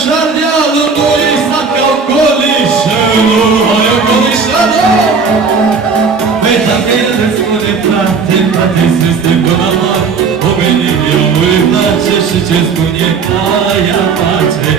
așa dealul lui s-a ca o colișănul, mai o colișănul. Păi dacă el îți spune frate, frate, este până mare, omenirea lui place și ce spune aia face.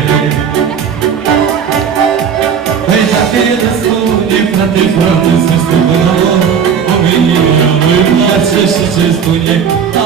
Păi dacă el îți spune frate, frate, este până mare, omenirea lui place și ce spune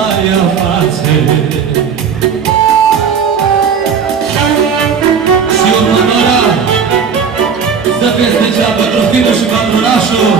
aia face. Să vezi degeaba Trofinul și Bandrunașul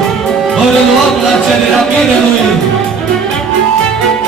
au reluat la cererea mirelui.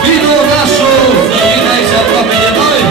Vino orașul să vină aici aproape de noi.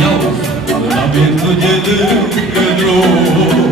Ia-uzi, la vietul de lângă drum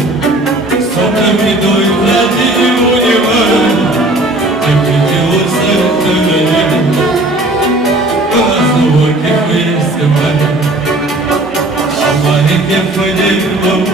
să-mi doi frățiuni, măi, de câte o săptămână, că-ți nu chefuiesc, măi, amare te făde, măi,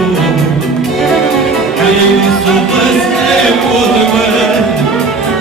că ei s-o păstre mult, măi,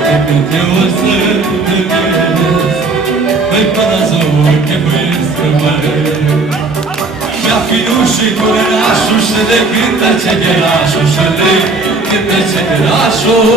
de câte o săptămână, măi, că-ți nu chefuiesc, măi. Mi-a finușii cu renașul și le cântă cederașul și le cântă cederașul.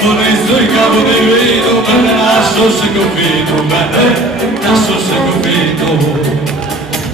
Bună-i zuica, bună-i vinul, mărenașul și cu vinul, mărenașul și cu vinul.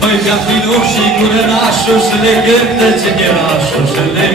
Măi, mi-a finușii cu renașul și le cântă cederașul și le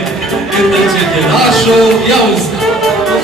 cântă cederașul. Ia-uzi,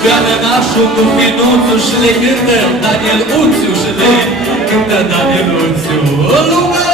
bea renașul cu finuțul și le cântă Daniel Uțiu și le cântă Daniel Uțiu. Lumea!